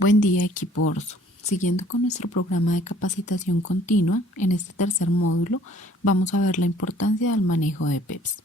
Buen día, equipo Orso. Siguiendo con nuestro programa de capacitación continua, en este tercer módulo vamos a ver la importancia del manejo de PEPs.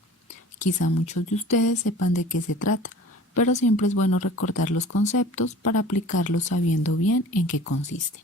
Quizá muchos de ustedes sepan de qué se trata, pero siempre es bueno recordar los conceptos para aplicarlos sabiendo bien en qué consisten.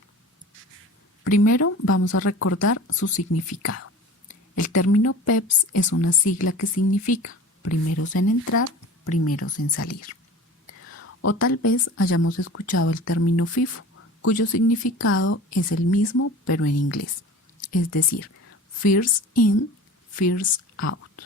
Primero vamos a recordar su significado. El término PEPs es una sigla que significa primeros en entrar, primeros en salir. O tal vez hayamos escuchado el término FIFO, cuyo significado es el mismo pero en inglés, es decir, first in, first out.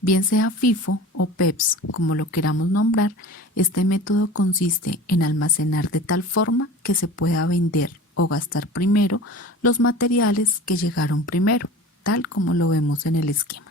Bien sea FIFO o PEPs, como lo queramos nombrar, este método consiste en almacenar de tal forma que se pueda vender o gastar primero los materiales que llegaron primero, tal como lo vemos en el esquema.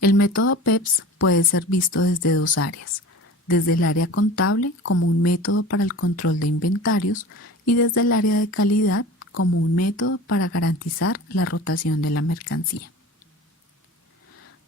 El método PEPs puede ser visto desde dos áreas, desde el área contable como un método para el control de inventarios y desde el área de calidad como un método para garantizar la rotación de la mercancía.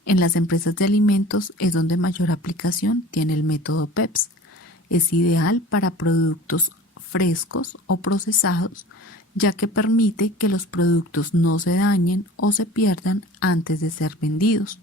En las empresas de alimentos es donde mayor aplicación tiene el método PEPs. Es ideal para productos frescos o procesados, ya que permite que los productos no se dañen o se pierdan antes de ser vendidos.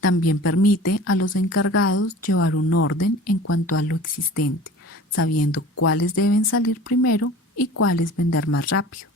También permite a los encargados llevar un orden en cuanto a lo existente, sabiendo cuáles deben salir primero y cuáles vender más rápido.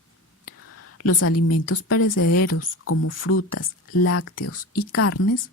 Los alimentos perecederos como frutas, lácteos y carnes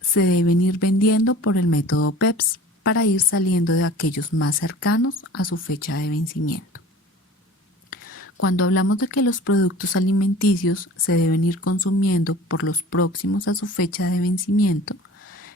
se deben ir vendiendo por el método PEPs para ir saliendo de aquellos más cercanos a su fecha de vencimiento. Cuando hablamos de que los productos alimenticios se deben ir consumiendo por los próximos a su fecha de vencimiento,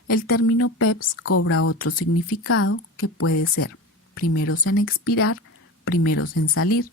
el término PEPs cobra otro significado que puede ser primeros en expirar, primeros en salir,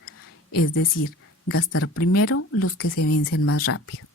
es decir, gastar primero los que se vencen más rápido.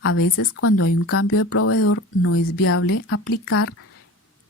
A veces, cuando hay un cambio de proveedor, no es viable aplicar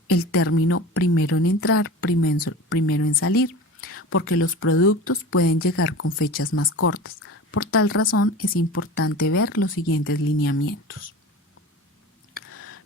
el término primero en entrar, primero en salir, porque los productos pueden llegar con fechas más cortas. Por tal razón, es importante ver los siguientes lineamientos.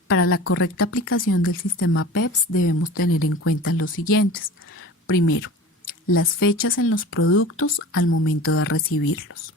Para la correcta aplicación del sistema PEPs debemos tener en cuenta los siguientes. Primero, las fechas en los productos al momento de recibirlos.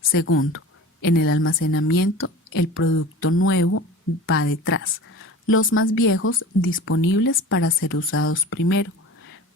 Segundo, en el almacenamiento, el producto nuevo va detrás, los más viejos disponibles para ser usados primero,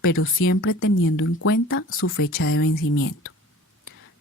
pero siempre teniendo en cuenta su fecha de vencimiento.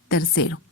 Tercero,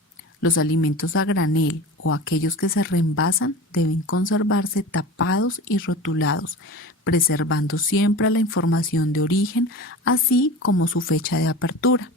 los alimentos a granel o aquellos que se reenvasan deben conservarse tapados y rotulados, preservando siempre la información de origen, así como su fecha de apertura.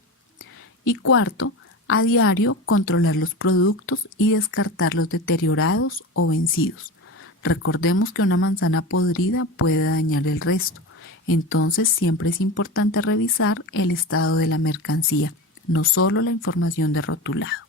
Y cuarto, a diario controlar los productos y descartar los deteriorados o vencidos. Recordemos que una manzana podrida puede dañar el resto. Entonces siempre es importante revisar el estado de la mercancía, no solo la información de rotulado.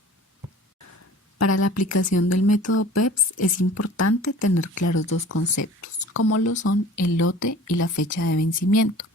Para la aplicación del método PEPs es importante tener claros dos conceptos, como lo son el lote y la fecha de vencimiento.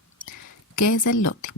¿Qué es el lote?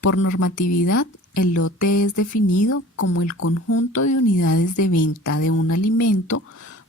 Por normatividad, el lote es definido como el conjunto de unidades de venta de un alimento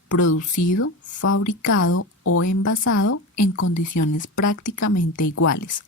producido, fabricado o envasado en condiciones prácticamente iguales,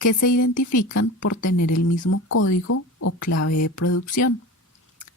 que se identifican por tener el mismo código o clave de producción,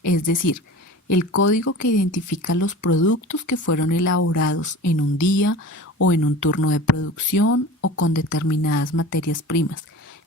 es decir, el código que identifica los productos que fueron elaborados en un día o en un turno de producción o con determinadas materias primas.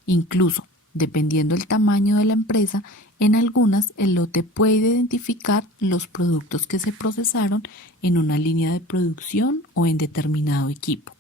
Incluso, dependiendo del tamaño de la empresa, en algunas el lote puede identificar los productos que se procesaron en una línea de producción o en determinado equipo.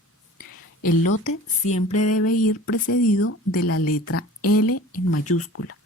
El lote siempre debe ir precedido de la letra L en mayúscula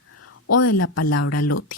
o de la palabra lote.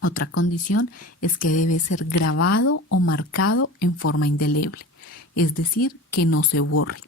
Otra condición es que debe ser grabado o marcado en forma indeleble, es decir, que no se borre.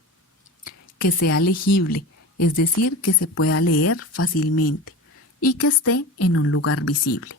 Que sea legible, es decir, que se pueda leer fácilmente y que esté en un lugar visible.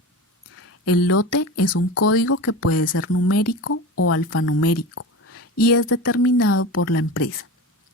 El lote es un código que puede ser numérico o alfanumérico y es determinado por la empresa.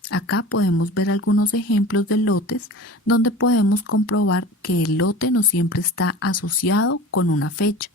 Acá podemos ver algunos ejemplos de lotes donde podemos comprobar que el lote no siempre está asociado con una fecha.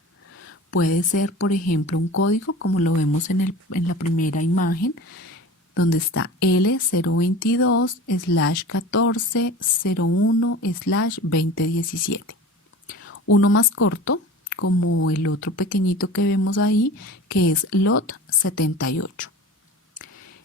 Puede ser, por ejemplo, un código, como lo vemos en la primera imagen, donde está L022/1401/2017. Uno más corto, como el otro pequeñito que vemos ahí, que es LOT 78.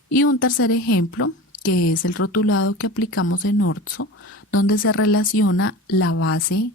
Y un tercer ejemplo, que es el rotulado que aplicamos en Orzo, donde se relaciona la base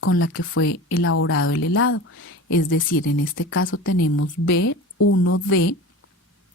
con la que fue elaborado el helado. Es decir, en este caso tenemos B1D,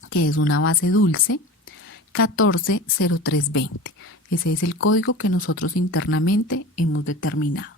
que es una base dulce, 140320. Ese es el código que nosotros internamente hemos determinado.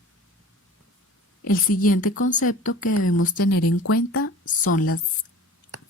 El siguiente concepto que debemos tener en cuenta son las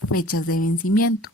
fechas de vencimiento,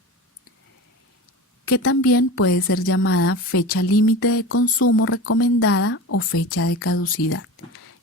que también puede ser llamada fecha límite de consumo recomendada o fecha de caducidad,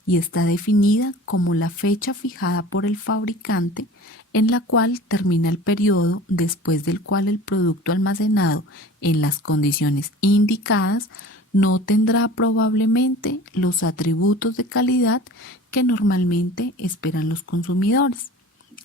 y está definida como la fecha fijada por el fabricante en la cual termina el periodo después del cual el producto almacenado en las condiciones indicadas no tendrá probablemente los atributos de calidad que normalmente esperan los consumidores.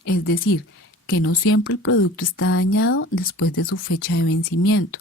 Es decir, que no siempre el producto está dañado después de su fecha de vencimiento.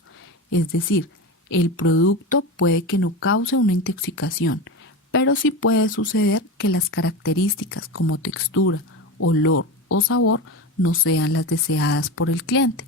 Es decir, el producto puede que no cause una intoxicación, pero sí puede suceder que las características como textura, olor o sabor no sean las deseadas por el cliente.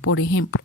Por ejemplo,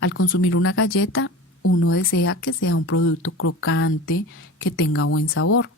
al consumir una galleta, uno desea que sea un producto crocante, que tenga buen sabor.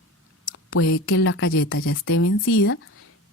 Puede que la galleta ya esté vencida,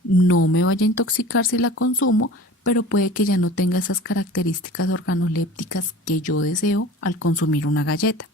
no me vaya a intoxicar si la consumo, pero puede que ya no tenga esas características organolépticas que yo deseo al consumir una galleta.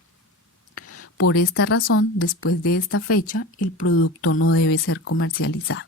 Por esta razón, después de esta fecha, el producto no debe ser comercializado.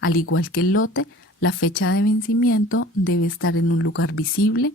Al igual que el lote, la fecha de vencimiento debe estar en un lugar visible,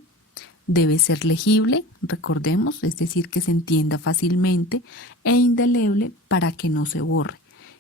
debe ser legible, recordemos, es decir, que se entienda fácilmente, e indeleble para que no se borre.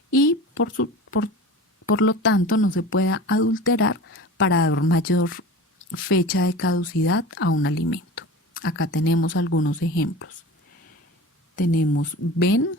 Y por lo tanto no se pueda adulterar para dar mayor fecha de caducidad a un alimento. Acá tenemos algunos ejemplos. Tenemos VEN,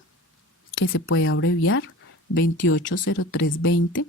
que se puede abreviar, 280320,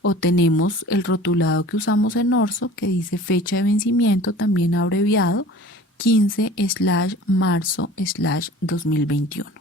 o tenemos el rotulado que usamos en Orzo, que dice fecha de vencimiento, también abreviado, 15/marzo/2021.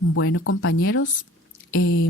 Bueno, compañeros,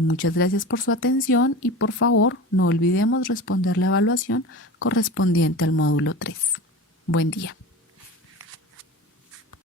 muchas gracias por su atención y por favor no olvidemos responder la evaluación correspondiente al módulo 3. Buen día.